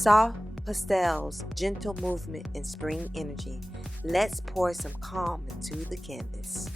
Soft pastels, gentle movement, and spring energy. Let's pour some calm into the canvas.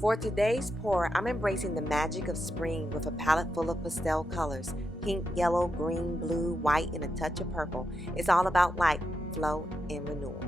For today's pour, I'm embracing the magic of spring with a palette full of pastel colors: pink, yellow, green, blue, white, and a touch of purple. It's all about light, flow, and renewal.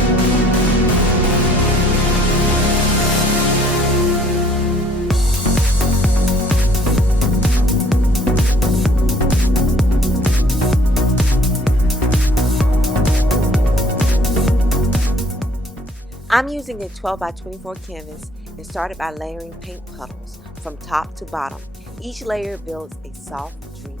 I'm using a 12 by 24 canvas and started by layering paint puddles from top to bottom. Each layer builds a soft dream.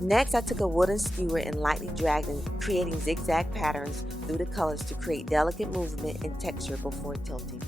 Next, I took a wooden skewer and lightly dragged it, creating zigzag patterns through the colors to create delicate movement and texture before tilting.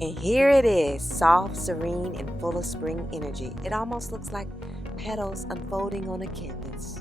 And here it is, soft, serene, and full of spring energy. It almost looks like petals unfolding on a canvas.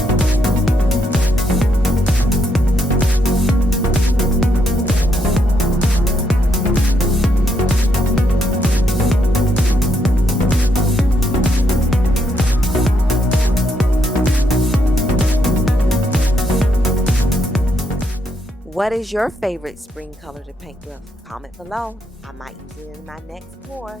What is your favorite spring color to paint with? Comment below. I might use it in my next pour.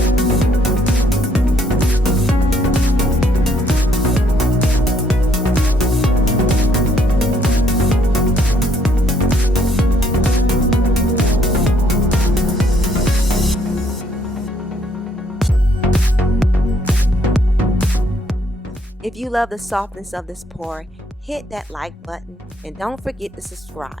If you love the softness of this pour, hit that like button and don't forget to subscribe.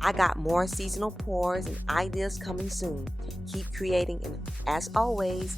I got more seasonal pours and ideas coming soon. Keep creating, and as always,